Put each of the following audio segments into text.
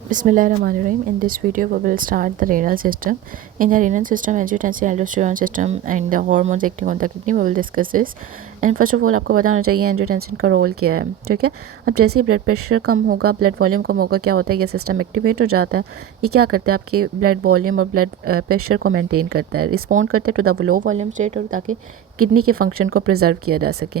Bismillahirrahmanirrahim. In this video, we will start the renal system. In the renal system, angiotensin, aldosterone system, and the hormones acting on the kidney. We will discuss this. And first of all, आपको पता होना चाहिए angiotensin का role क्या है, ठीक है। अब जैसे ही ब्लड प्रेशर कम होगा, ब्लड वॉल्यूम कम होगा, क्या होता है, ये सिस्टम एक्टिवेट हो जाता है। ये क्या करता है, आपके ब्लड वॉल्यूम और ब्लड प्रेशर को मेंटेन करता है, रिस्पॉन्ड करता है to the low volume state, और ताकि किडनी के फंक्शन को प्रिजर्व किया जा सके।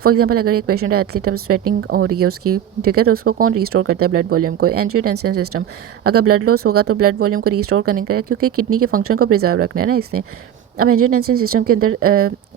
फॉर एग्जांपल, अगर एक पेशेंट है, एथलीट, अब स्वेटिंग हो रही है उसकी, ठीक है, तो उसको कौन रिस्टोर करता है, ब्लड वॉल्यूम को, एंजियोटेंसिन सिस्टम। अगर ब्लड लॉस होगा तो ब्लड वॉल्यूम को रिस्टोर करने का, क्योंकि किडनी के फंक्शन को प्रिजर्व रखना है ना, इसलिए। अब एंजियोटेंसिन सिस्टम के अंदर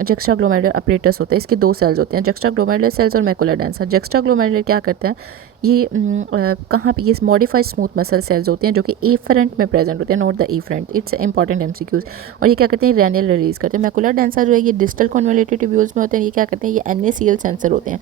जक्स्ट्राग्लोमेरुलर अपरेटस होता है। इसके दो सेल्स होते हैं, जक्स्ट्राग्लोमेरुलर सेल्स और मैकुलर डेंसा। जक्स्ट्राग्लोमेरुलर क्या करता है, ये कहाँ पे, ये मॉडिफाइड स्मूथ मसल सेल्स होते हैं जो कि एफरेंट में प्रेजेंट होते हैं, note the efferent, it's important MCQs. और ये क्या करते हैं, रेनिल रिलीज करते हैं। मैकुलर डेंसा जो है, ये डिस्टल कन्वोल्यूटेड ट्यूब्यूल्स में होते हैं। ये क्या करते हैं, ये NaCl सेंसर होते हैं।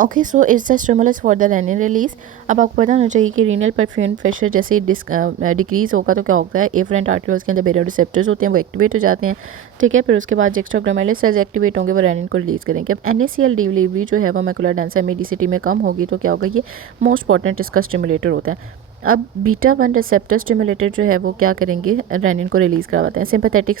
Okay, so it's the stimulus for the renal release. अब आपको पता होना चाहिए कि रीनल परफ्यूम प्रेशर जैसे डिक्रीज होगा तो क्या होगा है, एफरेंट आर्टरियोल्स के अंदर बेरोरिसेप्टर्स होते हैं, वो एक्टिवेट हो जाते हैं, ठीक है। फिर उसके बाद जक्स्ट्राग्लोमेरुलर सेल्स एक्टिवेट होंगे, वो रेनिन को रिलीज करेंगे। अब NaCl डिलीवरी जो है वो मैकुलर डेंसा मेडिसिटी में कम होगी तो क्या होगा, ये मोस्ट इंपॉर्टेंट इसका स्टिमुलेटर होता है। अब बीटा 1 रिसेप्टर स्टिमुलेटर जो है वो क्या करेंगे, रेनिन को रिलीज़ करवाते हैं, सिंपैथेटिक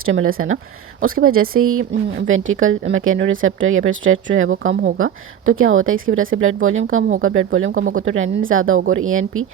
स्टिमुलस है ना। उसके बाद जैसे ही वेंट्रिकल मैकेनो रिसेप्टर या फिर स्ट्रेच जो है वो कम होगा तो क्या होता है, इसकी वजह से ब्लड वॉल्यूम कम होगा, ब्लड वॉल्यूम कम होगा तो रेनिन ज़्यादा होगा, और ANP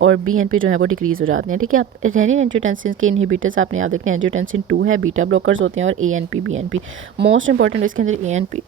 और BNP जो है वो डिक्रीज़ हो जाते हैं, ठीक है। अब रेनिन एंजियोटेंसिन के इनहिबिटर्स आपने याद रखना है, एंजियोटेंसिन 2 है, बीटा ब्लॉकर्स होते हैं, और ANP BNP मोस्ट इंपॉर्टेंट, इसके अंदर ANP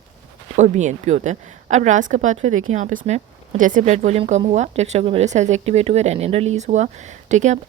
और BNP होता है। अब रास का पाथ फिर देखिए आप इसमें, जैसे ब्लड वॉल्यूम कम हुआ, जक्स्ट्राग्लोमेरुलर सेल्स एक्टिवेट हुए, रेनिन रिलीज हुआ, ठीक है। अब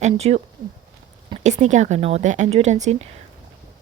इसने क्या करना होता है,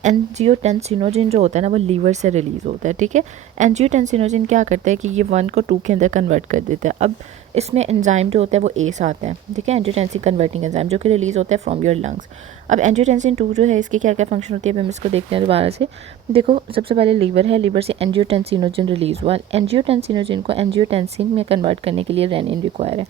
एंजियोटेंसिनोजिन जो होता है ना, वो लीवर से रिलीज़ होता है, ठीक है। एंजियोटेंसिनोजिन क्या करता है कि ये 1 को 2 के अंदर कन्वर्ट कर देता है। अब इसमें एंजाइम जो होता है वो ACE आता है, ठीक है, एंजियोटेंसिन कन्वर्टिंग एंजाइम, जो कि रिलीज़ होता है फ्रॉम योर लंग्स। अब एंजियोटेंसिन 2 जो है, इसकी क्या क्या फंक्शन होती है, अब हम इसको देखते हैं दोबारा से। देखो, सबसे पहले लीवर है, लीवर से एंजियोटेंसिनोजिन रिलीज़ हुआ, एंजियोटेंसिनोजिन को एंजियोटेंसिन में कन्वर्ट करने के लिए रेनिन रिक्वायर है।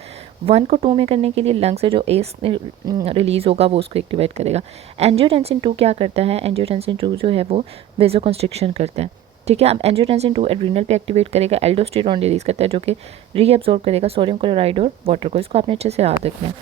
1 को 2 में करने के लिए लंग से जो ACE रिलीज़ होगा वो उसको एक्टिवेट करेगा। एंजियोटेंसिन 2 क्या करता है, एंजियोटेंसिन 2 जो है वो वेजोकंस्ट्रिक्शन करता है, ठीक है। अब एंजियोटेंसिन 2 एड्रीनल पे एक्टिवेट करेगा, एल्डोस्टेरोन रिलीज करता है जो कि रीअब्जॉर्ब करेगा सोडियम क्लोराइड और वाटर को। इसको आपने अच्छे से याद रखना है।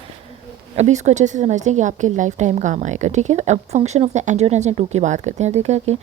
अभी इसको अच्छे से समझते हैं कि आपके लाइफ टाइम काम आएगा, ठीक है। अब फंक्शन ऑफ द एंजियोटेंसिन 2 की बात करते हैं। देखा कि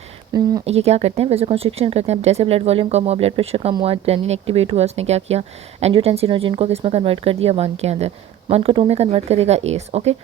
ये क्या करते हैं, वेजोकंस्ट्रिक्शन करते हैं। अब जैसे ब्लड वॉल्यूम कम हुआ, ब्लड प्रेशर कम हुआ, रेनिन एक्टिवेट हुआ, उसने क्या किया, एंजियोटेंसिनोजिन को किस में कन्वर्ट कर दिया, 1 के अंदर, 1 को 2 में कन्वर्ट करेगा ACE, ओके।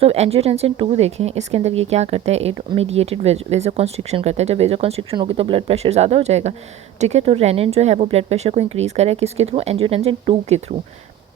सो एंजियोटेंसिन 2 देखें, इसके अंदर ये क्या करता है, इट मीडिएटेड वेजोकंस्ट्रिक्शन करता है। जब वेजोकंस्ट्रिक्शन होगी तो ब्लड प्रेशर ज़्यादा हो जाएगा, ठीक है। तो रेनिन जो है वो ब्लड प्रेशर को इंक्रीज़ करेगा, किसके थ्रू, एंजियोटेंसिन 2 के थ्रू,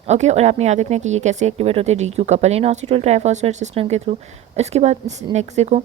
ओके। और आपने याद रखना है कि ये कैसे एक्टिवेट होते हैं, DQ कपल इनऑसिटोल ट्राइफॉस्फेट सिस्टम के थ्रू। इसके बाद नेक्स्ट देखो,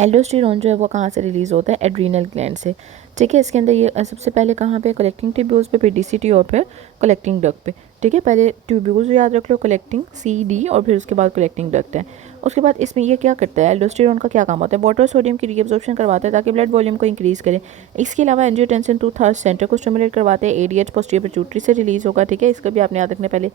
एल्डोस्टेरोन जो है वो कहाँ से रिलीज़ होता है, एड्रीनल ग्लैंड से, ठीक है। इसके अंदर ये सबसे पहले कहाँ पे, कलेक्टिंग ट्यूब्यूल्स पे, फिर DCT और फिर कलेक्टिंग डक्ट पे, ठीक है। पहले ट्यूब्यूल्स याद रख लो, कलेक्टिंग CD, और फिर उसके बाद कलेक्टिंग डक्ट है। उसके बाद इसमें ये क्या करता है, एल्डोस्टेरोन का क्या काम होता है, वाटर सोडियम की रीअब्जॉर्प्शन करवाता है ताकि ब्लड वॉल्यूम को इंक्रीज़ करे। इसके अलावा एंजियोटेंसिन 2 थर्ड सेंटर को स्टिमुलेट करवाते हैं, ADH पोस्टीरियर पिट्यूटरी से रिलीज़ होगा, ठीक है। इसका भी आपने याद रखना, पहले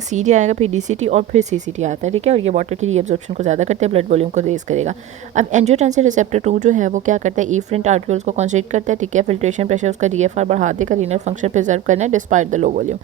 CD आएगा, फिर DCT और फिर CCT आता है, ठीक है। और ये वाटर की रीअब्जॉर्प्शन को ज़्यादा करते हैं, ब्लड वॉल्यूम को रेज करेगा। अब एंजियोटेंसिन रिसेप्टर 2 जो है वो क्या करता है, एफरेंट आर्टरियोल्स को कॉन्स्ट्रिक्ट करता है, ठीक है। फिल्ट्रेशन प्रेशर उसका DFR बढ़ा देगा, रीनल फंक्शन प्रिजर्व करना है despite the low volume,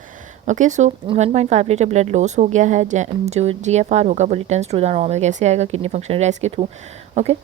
okay. So 1.5 litre blood loss हो गया है, जो GFR होगा वो रिटर्न्स टू द नॉर्मल, कैसे आएगा, किडनी फंक्शन रेस्ट के थ्रू, ओके।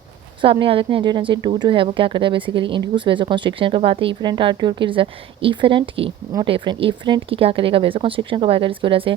सो आपने याद रखना है, एंजियोटेंसिन 2 जो है वो क्या करता है, बेसिकली इंड्यूस वेजोकंस्ट्रिक्शन करवाते हैं, इफरेंट आर्टरियोल की इफरेंट की, नॉट एफरेंट, इफरेंट की क्या करेगा, वेजोकंस्ट्रिक्शन करवाएगा, जिसकी वजह से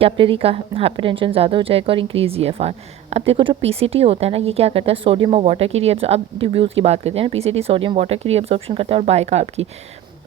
कैपिलरी का हाइपरटेंशन ज़्यादा हो जाएगा और इंक्रीज GFR। अब देखो, जो PCT होता है ना, ये क्या करता है, सोडियम और वाटर की अब ट्यूब्यूल्स की बात करते हैं ना, PCT सोडियम वाटर की रीअब्जॉर्प्शन करता है और बाइकार्ब की,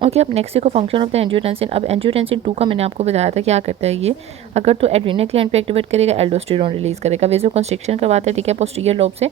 ओके। अब नेक्स्ट देखो, फंक्शन ऑफ द एंजियोटेंसिन। अब एंजियोटेंसिन 2 का मैंने आपको बताया था क्या करता है ये, अगर तो एड्रीनल ग्लैंड पे एक्टिवेट करेगा, एल्डोस्टेरोन रिलीज करेगा, वेजोकंस्ट्रिक्शन करवाता है, ठीक है, पोस्टीरियर लोब से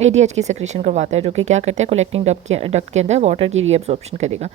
ADH की सेक्रेशन करवाता है, जो कि क्या करता है, कलेक्टिंग डक्ट के अंदर वाटर की रीअब्जॉर्प्शन करेगा,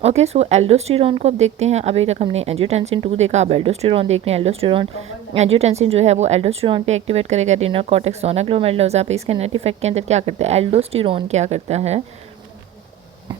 ओके। सो एल्डोस्टेरोन को अब देखते हैं। अभी तक हमने एंजियोटेंसिन 2 देखा, अब एल्डोस्टेरोन देखते हैं। एल्डोस्टेरोन एंजियोटेंसिन जो है वो एल्डोस्टेरोन पे एक्टिवेट करेगा, एड्रीनल कॉर्टेक्स, जोना ग्लोमेरुलोसा पे। इसके नेट इफेक्ट के अंदर क्या करता है, एल्डोस्टेरोन क्या करता है,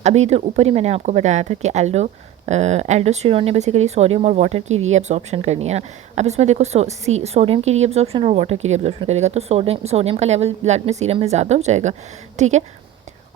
अभी इधर ऊपर ही मैंने आपको बताया था कि एल्डोस्टेरोन ने बेसिकली सोडियम और वाटर की रीअब्जॉर्प्शन करनी है ना। अब इसमें देखो, सोडियम की रीअब्जॉर्प्शन और वाटर की रीअब्जॉर्प्शन करेगा, तो सोडियम का लेवल ब्लड में, सीरम में ज़्यादा हो जाएगा, ठीक है।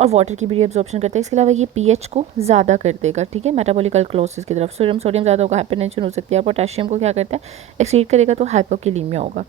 और वाटर की भी रीअब्जॉर्प्शन करता है। इसके अलावा ये पीएच को ज़्यादा कर देगा, ठीक है, मेटाबॉलिक अल्कलोसिस की तरफ। सोडियम ज़्यादा होगा, हाइपरटेंशन हो सकती है। पोटेशियम को क्या करता है, एक्सीड करेगा तो हाइपोकैलेमिया होगा।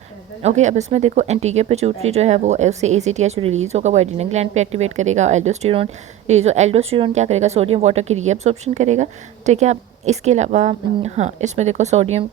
ओके, अब इसमें देखो एंटीरियर पिट्यूटरी जो है वो उससे एसीटीएच रिलीज होगा, वो एड्रीनल ग्लैंड पे एक्टिवेट करेगा। एल्डोस्टेरोन रिलीज, एल्डोस्टेरोन क्या करेगा, सोडियम वाटर की रीअब्जॉर्प्शन करेगा, ठीक है। अब इसके अलावा हाँ, इसमें देखो सोडियम,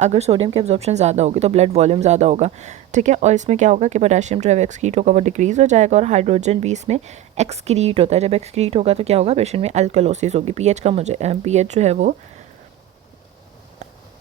अगर सोडियम की एब्जॉर्प्शन ज़्यादा होगी तो ब्लड वॉल्यूम ज़्यादा होगा, ठीक है। और इसमें क्या होगा कि पोटेशियम जो है एक्सक्रीट होगा, वो डिक्रीज़ हो जाएगा, और हाइड्रोजन भी इसमें एक्सक्रीट होता है। जब एक्सक्रीट होगा तो क्या होगा, पेशेंट में अल्कलोसिस होगी। पीएच का मुझे पीएच जो है वो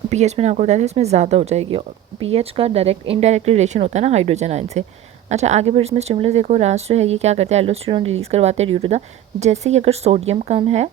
पीएच मैंने आपको बताया था इसमें ज़्यादा हो जाएगी। पीएच का डायरेक्ट इनडायरेक्ट रिलेशन होता है ना हाइड्रोजन आयन से। अच्छा, आगे फिर इसमें स्टिमुलस देखो, रास जो है ये क्या करते हैं, एल्डोस्टेरोन रिलीज़ करवाते हैं ड्यू टू द, जैसे ही अगर सोडियम कम है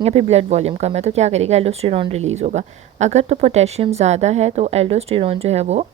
या फिर ब्लड वॉल्यूम कम है तो क्या करेगा, एल्डोस्टेरोन रिलीज़ होगा। अगर तो पोटेशियम ज़्यादा है तो एल्डोस्टेरोन जो है वो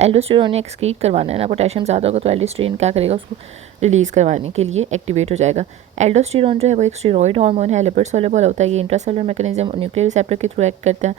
एल्डोस्टेरोन ने एक्सक्रीट करवाना है ना, पोटेशियम ज़्यादा होगा तो एल्डोस्टेरोन क्या करेगा, उसको रिलीज़ करवाने के लिए एक्टिवेट हो जाएगा। एल्डोस्टेरोन जो है वो एक स्टेरॉइड हार्मोन है, लिपिड सोल्युबल होता है, ये इंट्रासेलुलर मैकेनिज्म न्यूक्लियर रिसेप्टर के थ्रू एक्ट करता है,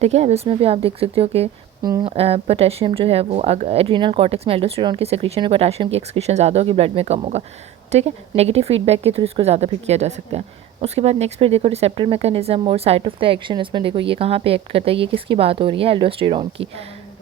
ठीक है। अब इसमें भी आप देख सकते हो कि पोटेशियम जो है वो एड्रीनल कॉर्टेक्स में एल्डोस्टेरोन की सेक्रेशन में पोटेशियम की एक्सक्रीशन ज़्यादा होगी, ब्लड में कम होगा, ठीक है। नेगेटिव फीडबैक के थ्रू इसको ज़्यादा फिर किया जा सकता है। उसके बाद नेक्स्ट फिर देखो रिसेप्टर मैकेनिज्म और साइट ऑफ द एक्शन। इसमें देखो ये कहाँ पे एक्ट करता है, ये किसकी बात हो रही है, एल्डोस्टेरोन की,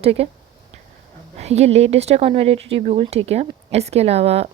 ठीक है। ये लेट डिस्टर कन्वर्टेड ट्यूब्यूल, ठीक है। इसके अलावा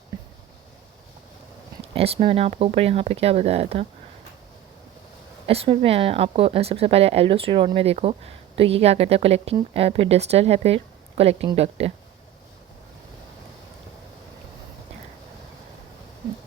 इसमें मैंने आपको ऊपर यहाँ पे क्या बताया था, इसमें मैं आपको सबसे पहले एल्डोस्टेरोन में देखो तो ये क्या करता है, कलेक्टिंग, फिर डिस्टल है, फिर कलेक्टिंग डक्ट है।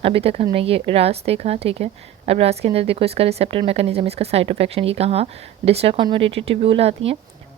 अभी तक हमने ये रास देखा, ठीक है। अब रास के अंदर देखो इसका रिसेप्टर मैकेनिज्म, इसका साइट ऑफ एक्शन, ये कहाँ, डिस्टल कन्वर्टेड ट्यूब्यूल आती हैं,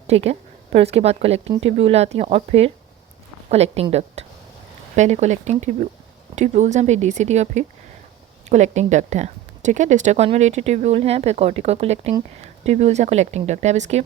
ठीक है। फिर उसके बाद कलेक्टिंग ट्यूब्यूल आती हैं और फिर कलेक्टिंग डक्ट। पहले कलेक्टिंग ट्यूब्यूल्स हैं, फिर डीसीटी और फिर कलेक्टिंग डक्ट है, ठीक है। डिस्टल कन्वर्टेड ट्यूब्यूल हैं, फिर कॉर्टिकल कलेक्टिंग ट्यूब्यूल्स हैं, कलेक्टिंग डक्ट है। अब इसके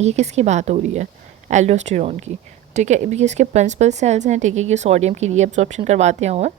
ये किसकी बात हो रही है, एल्डोस्टेरोन की, ठीक है। अब ये इसके प्रिंसिपल सेल्स हैं, ठीक है। ये सोडियम की रीअब्जॉर्प्शन करवाते हैं और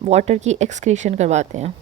वाटर की एक्सक्रीशन करवाते हैं।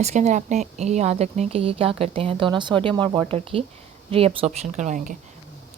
इसके अंदर आपने ये याद रखना है कि ये क्या करते हैं, दोनों सोडियम और वाटर की रीअब्जॉर्प्शन करवाएंगे,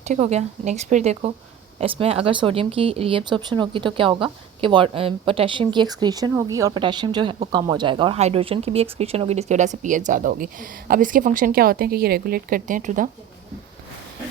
ठीक हो गया। नेक्स्ट फिर देखो इसमें अगर सोडियम की रीअब्जॉर्प्शन होगी तो क्या होगा कि पोटेशियम की एक्सक्रीशन होगी और पोटेशियम जो है वो कम हो जाएगा, और हाइड्रोजन की भी एक्सक्रीशन होगी जिसकी वजह से पीएच ज़्यादा होगी। अब इसके फंक्शन क्या होते हैं कि ये रेगुलेट करते हैं टू द,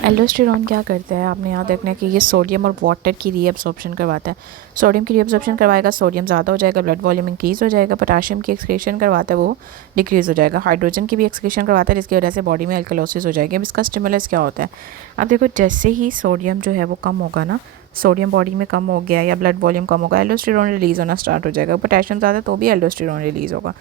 एल्डोस्टेरोन क्या करता है, आपने याद रखना है कि ये सोडियम और वाटर की रीअब्जॉर्प्शन करवाता है। सोडियम की रीअब्जॉर्प्शन करवाएगा, सोडियम ज़्यादा हो जाएगा, ब्लड वॉल्यूम इंक्रीज़ हो जाएगा। पोटेशियम की एक्सक्रीशन करवाता है, वो डिक्रीज़ हो जाएगा। हाइड्रोजन की भी एक्सक्रीशन करवाता है जिसकी वजह से बॉडी में अल्कलोसिस हो जाएगी। अब इसका स्टिमुलस क्या होता है, अब देखो जैसे ही सोडियम जो है वो कम होगा ना, सोडियम बॉडी में कम हो गया या ब्लड वॉल्यूम कम होगा, एल्डोस्टेरोन रिलीज़ होना स्टार्ट हो जाएगा। पोटेशियम ज़्यादा तो भी एल्डोस्टेरोन रिलीज़ होगा,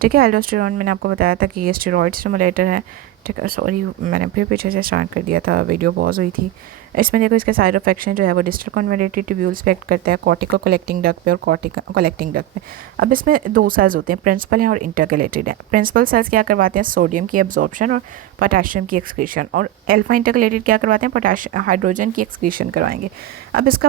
ठीक है। एल्डोस्टेरोन मैंने आपको बताया था कि ये स्टेरॉइड स्टिमुलेटर है, ठीक है। सॉरी मैंने फिर पीछे से स्टार्ट कर दिया था, वीडियो पॉज हुई थी। इसमें देखो इसके साइड ऑफ एक्शन जो है वो डिस्टल कन्वर्टेड ट्यूब्यूल्स पे एक्ट करता है, कॉर्टिकल कलेक्टिंग डक्ट पे और कॉर्टिकल कलेक्टिंग डक्ट पे। अब इसमें दो सेल्स होते हैं, प्रिंसिपल हैं और इंटरकलेटेड है। प्रिंसिपल सेल्स क्या करवाते हैं, सोडियम की एब्जॉर्प्शन और पोटेशियम की एक्सक्रीशन, और अल्फा इंटरकलेटेड क्या करवाते हैं, हाइड्रोजन की एक्सक्रीशन करवाएंगे। अब इसका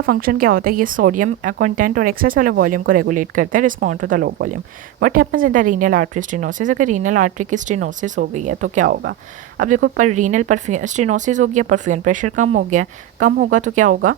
फंक्शन क्या होता है, ये सोडियम कंटेंट और एक्सेस वाले वॉल्यूम को रेगुलेट करता है, respond to the low volume. What happens in the renal artery stenosis, अगर रीनल आर्टरी की स्टेनोसिस हो गई है तो क्या होगा। अब देखो पर रीनल स्टेनोसिस हो गया, परफ्यूजन प्रेशर कम हो गया, कम होगा तो क्या होगा,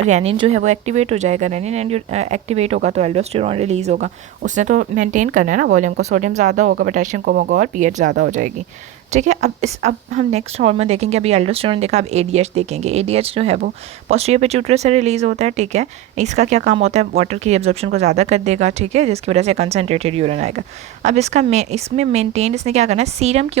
रेनिन जो है वो एक्टिवेट हो जाएगा। रेनिन एक्टिवेट होगा तो एल्डोस्टेरोन रिलीज़ होगा, उसने तो मेंटेन करना है ना वॉल्यूम को। सोडियम ज़्यादा होगा, पोटेशियम कम होगा और पीएच ज़्यादा हो जाएगी, ठीक है। अब हम नेक्स्ट हार्मोन देखेंगे, अभी एल्डोस्टेरोन देखा, अब एडीएच देखेंगे। एडीएच जो है वो पोस्टीरियर पिट्यूटरी से रिलीज़ होता है, ठीक है। इसका क्या काम होता है, वाटर की एब्जॉर्प्शन को ज़्यादा कर देगा, ठीक है, जिसकी वजह से कंसनट्रेटेड यूरिन आएगा। अब इसमें मेंटेन इसने क्या करना है, सीरम की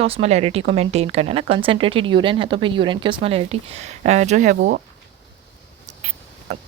ऑस्मोलैरिटी को मेंटेन करना है ना। कंसनट्रेटेड यूरिन है तो फिर यूरिन की ऑस्मोलैरिटी जो है वो,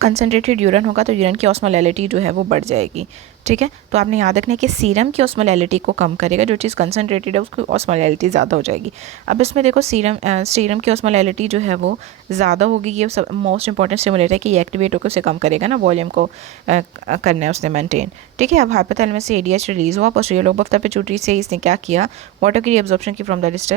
कंसनट्रेटेड यूरिन होगा तो यूरिन की ऑस्मोलैरिटी जो है वो बढ़ जाएगी, ठीक है। तो आपने याद रखना है कि सीरम की ऑस्मोलैरिटी को कम करेगा, जो चीज़ कंसनट्रेटेड है उसकी ऑस्मोलैरिटी ज़्यादा हो जाएगी। अब इसमें देखो सीरम की ऑस्मोलैरिटी जो है वो ज़्यादा होगी, ये सब मोस्ट इंपॉर्टेंट स्टिमुलेटर है कि ये एक्टिवेट होकर उसे कम करेगा ना, वॉल्यूम को करना है उसने मेंटेन, ठीक है। अब हाइपोथैलेमस से एडीएच रिलीज़ हुआ, posterior lobe of the pituitary से इसने क्या किया, वाटर की एब्जॉर्प्शन की from the distal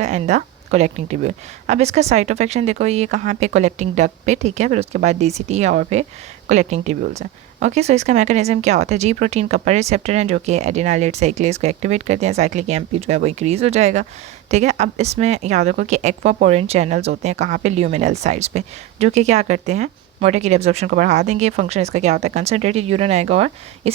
end the collecting tubule. अब इसका साइट ऑफ एक्शन देखो, ये कहाँ पे, कलेक्टिंग डक्ट पे, ठीक है। फिर उसके बाद डीसीटी है और फिर कलेक्टिंग ट्यूब्यूल्स हैं, ओके। सो इसका मैकेनिज्म क्या होता है, जी प्रोटीन कपर रिसेप्टर हैं जो कि एडिनाइलेट साइक्लेज को एक्टिवेट करते हैं, साइक्लिक एमपी जो है वो इंक्रीज़ हो जाएगा, ठीक है। अब इसमें याद रखो कि एक्वापोरेंट चैनल्स होते हैं कहाँ पे, ल्यूमिनल साइड्स पे, जो कि क्या करते हैं, वाटर की एब्जॉर्प्शन को बढ़ा देंगे। फंक्शन इसका क्या होता है, कंसनट्रेटेड यूरिन आएगा और इस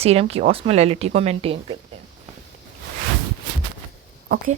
सीरम की ऑस्मोलैलिटी को मेंटेन करते हैं। ओके,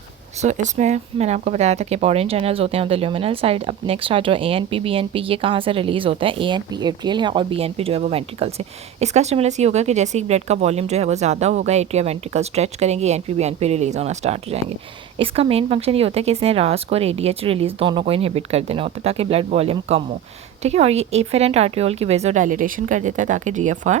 सो इसमें मैंने आपको बताया था कि पॉरेन चैनल्स होते हैं ऑन द ल्यूमिनल साइड। अब नेक्स्ट आ जो ANP BNP, ये कहाँ से रिलीज़ होता है, ANP एट्रियल है और BNP जो है वो वेंट्रिकल से। इसका स्टिमुलस ये होगा कि जैसे ही ब्लड का वॉल्यूम जो है वो ज़्यादा होगा, एट्रिया वेंट्रिकल स्ट्रेच करेंगे, ANP BNP रिलीज़ होना स्टार्ट हो जाएंगे। इसका मेन फंक्शन ये होता है कि इसने रास को और ADH रिलीज़ दोनों को इनहिबिट कर देना होता है ताकि ब्लड वॉल्यूम कम हो, ठीक है। और ये एफेरेंट आर्ट्रियोल की वेजो डायलिटेशन कर देता है ताकि GFR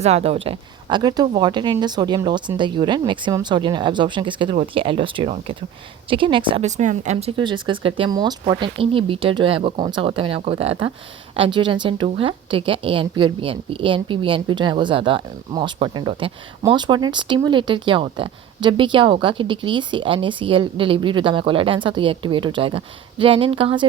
ज़्यादा हो जाए। अगर तो water and the sodium loss in the urine, maximum sodium absorption किसके थ्रू होती है, एल्डोस्टेरोन के थ्रू, ठीक है। नेक्स्ट अब इसमें हम MCQs डिस्कस करते हैं। मोस्ट इंपॉर्टेंट इनहिबिटर जो है वो कौन सा होता है, मैंने आपको बताया था एंजियोटेंसिन 2 है, ठीक है। ANP और BNP, ANP BNP जो है वो ज़्यादा मोस्ट इंपॉर्टेंट होते हैं। मोस्ट इंपॉर्टेंट स्टिमुलेटर क्या होता है, जब भी क्या होगा कि decrease NaCl delivery to the macula densa, तो ये एक्टिवेट हो जाएगा। रेनिन कहाँ से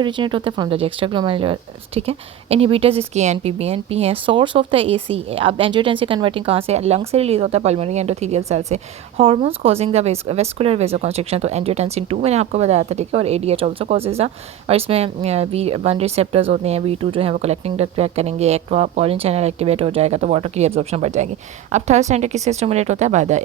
ओरिजिनेट होता है, फ्रॉम द एक्स्ट्राग्लोमेरुलर, ठीक है। इनहिबिटर्स इसके ANP BNP हैं। सोर्स ऑफ द AC, अब एंजियोटेंसिन कन्वर्टिंग कहाँ से, लंग से रिलीज होता है, पल्मोनरी एंडोथेलियल सेल से। हार्मोन्स कॉजिंग द वेस्कुलर वेजोकंस्ट्रिक्शन, तो एंजियोटेंसिन 2 मैंने आपको बताया था, ठीक है। और ADH ऑल्सो कॉजेज द, और इसमें V1 रिसेप्टर्स होते हैं, V2 जो है वो कलेक्टिंग डक्ट पैक करेंगे, एक्वा पॉलिन चैनल एक्टिवेट हो जाएगा, तो वाटर की एब्जॉर्प्शन बढ़ जाएगी। अब थर्ड सेंटर किससे स्टिमुलेट होता है, बाय द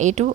A2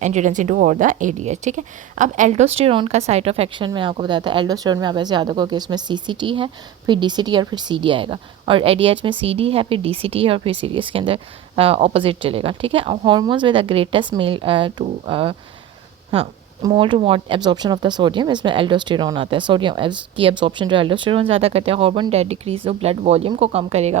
एंजियोटेंसिन 2 और द ADH, ठीक है। अब एल्डोस्टेरोन का साइट ऑफ एक्शन मैंने आपको बताया था। एल्डोस्टेरोन में आप ऐसे याद रखो कि इसमें CCT है, फिर DCT और फिर CD आएगा, और ADH में CD है, फिर DCT है और फिर CD, इसके अंदर ऑपोजिट चलेगा, ठीक है। Hormones with the greatest male to हाँ mole to mole absorption of the sodium, इसमें एल्डोस्टेरोन आता है। सोडियम की एब्जॉर्प्शन जो एल्डोस्टेरोन ज़्यादा करते हैं। हार्मोन डेट डिक्रीज जो ब्लड वॉल्यूम को कम करेगा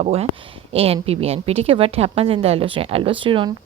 वो है ANP BNP, ठीक है। What happens in the aldosterone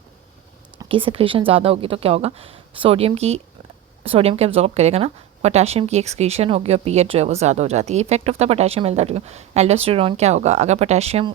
की सेक्रेशन ज़्यादा होगी तो क्या होगा, सोडियम को एब्जॉर्ब करेगा ना, पोटेशियम की एक्सक्रीशन होगी और पीएच जो है वो ज़्यादा हो जाती है। Effect of the potassium aldosterone क्या होगा, अगर पोटेशियम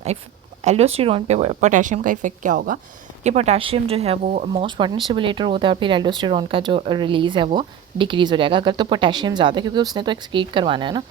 एल्डोस्टेरोन पे पोटेशियम का इफेक्ट क्या होगा कि पोटेशियम जो है वो मोस्ट इंपॉर्टेंट स्टिमुलेटर होता है, और फिर एल्डोस्टेरोन का जो रिलीज़ है वो डिक्रीज़ हो जाएगा अगर तो पोटेशियम ज़्यादा, क्योंकि उसने तो एक्सक्रीट करवाना है ना।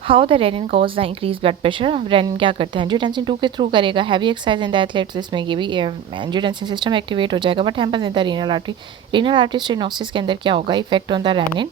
How the renin cause the increase blood pressure, renin क्या करते हैं, एंजियोटेंसिन 2 के थ्रू करेगा। Heavy exercise in the athletes, इसमें ये भी एंजियोटेंसिन सिस्टम एक्टिवेट हो जाएगा। But happens in the renal artery stenosis के अंदर क्या होगा, इफेक्ट ऑन द रेनिन,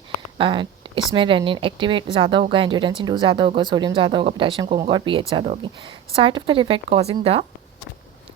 इसमें रेनिन एक्टिवेट ज़्यादा होगा, एंजियोटेंसिन 2 ज़्यादा होगा, सोडियम ज़्यादा होगा, पोटेशियम कम होगा और पीएच ज़्यादा होगी। Site of the effect causing the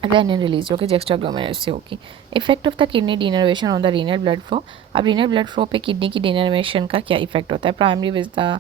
rennin release जो कि एक्स्ट्राग्लोमेरुलर से होगी। Effect of the kidney denervation on the renal blood flow, अब रीनल ब्लड फ्लो पे किडनी की डीनर्वेशन का क्या इफेक्ट होता है। प्राइमरी विज द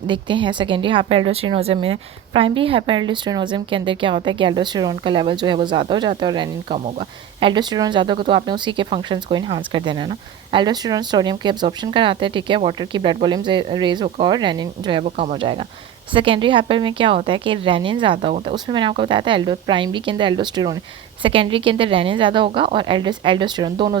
देखते हैं सेकेंडरी हाइपरएल्डोस्टेरोनिज्म में। प्राइमरी हाइपरएल्डोस्टेरोनिज्म के अंदर क्या होता है कि एल्डोस्टेरोन का लेवल जो है वो ज़्यादा हो जाता है और रेनिन कम होगा। एल्डोस्टेरोन ज़्यादा होगा तो आपने उसी के फंक्शंस को इन्हांस कर देना है ना। एल्डोस्टेरोन सोडियम की एब्जॉर्प्शन कराता है, ठीक है, वाटर की ब्लड वॉल्यूम रेज होगा और रेनिन जो है वो कम हो जाएगा। सेकेंडरी हाइपर में क्या होता है कि रेनिन ज़्यादा होता है, उसमें मैंने आपको बताया था प्राइमरी के अंदर एल्डोस्टेरोन, सेकेंडरी के अंदर रेनिन ज़्यादा होगा और एल्डोस्टेरोन दोनों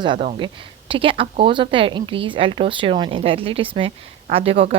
ज़्यादा होंगे, ठीक है। अब cause of the increase aldosterone in the athlete, इसमें आप देखोगे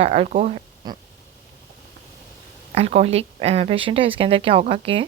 अल्कोहलिक पेशेंट है, इसके अंदर क्या होगा कि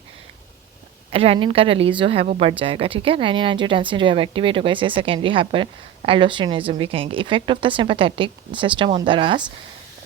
रेनिन का रिलीज जो है वो बढ़ जाएगा, ठीक है। रेनिन एंजियोटेंसिन जो है एक्टिवेट होगा, इसे सेकेंडरी हाइपर एल्डोस्टेरोनिज्म भी कहेंगे। Effect of the sympathetic system on the रास,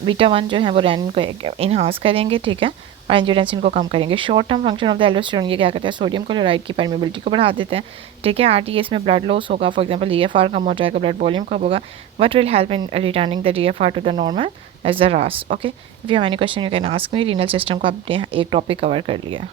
बीटा 1 जो है वो रेनिन को इन्हांस करेंगे, ठीक है, और एंजियोटेंसिन को कम करेंगे। Short term function of the aldosterone ये क्या करता है, सोडियम क्लोराइड की परमिबिलिटी को बढ़ा देते हैं, ठीक है। RTS में ब्लड लॉस होगा, फॉर एग्जांपल GFR कम हो जाएगा, ब्लड वॉल्यूम कम होगा, what will help in returning the GFR to the normal as the RAS. Okay, if you have any question you can ask me. Renal system को आपने एक topic cover कर लिया,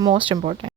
मोस्ट इंपॉर्टेंट।